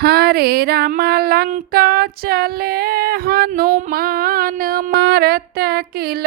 हरे राम लंका चले हनुमान मारत किल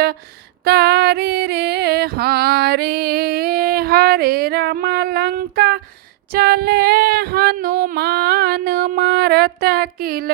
कारी रे हरे। हरे राम लंका चले हनुमान मारत किल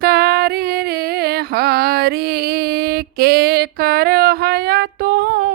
कारी रे हरि। के कर हया तो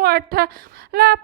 अठ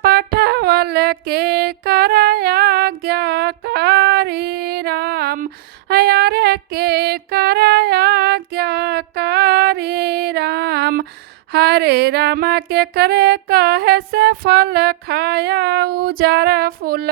पठवल के कर आज्ञाकारी राम हया रे के कर आज्ञाकारी राम। हरे राम के करे कहे से फल खाया उजार फूल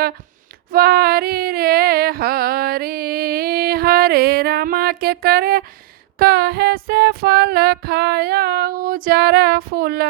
वारी रे हरि। हरे राम के करे कहे से फल खाया उजारा फूल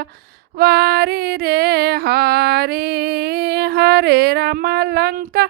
वारी रे हरि। हरे राम लंका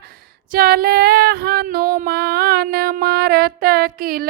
चले हनुमान मारत किल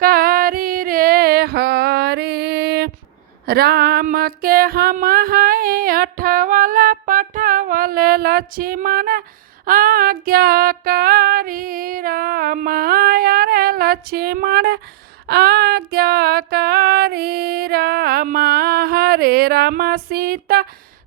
कारी रे हरि। राम के हम हैं अठवल पठवल लक्ष्मण आज्ञाकारी राम रे लक्ष्मण आज्ञाकारी राम। हरे राम सीता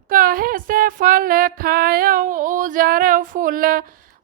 कहे से फल खायो उजार फूल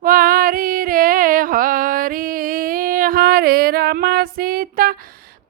वारी रे हरि। हरे राम सीता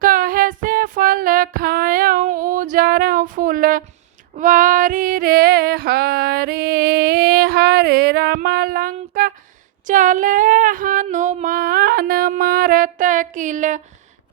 कहे से फल खायो उजार फूल वारी रे हरि। हरे राम लंका चले हनुमान मारत किल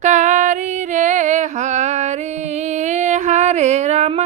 कारी रे हरि। हरे राम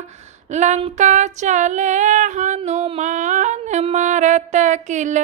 लंका चले हनुमान मारत किल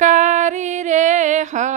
कारी रे हरि।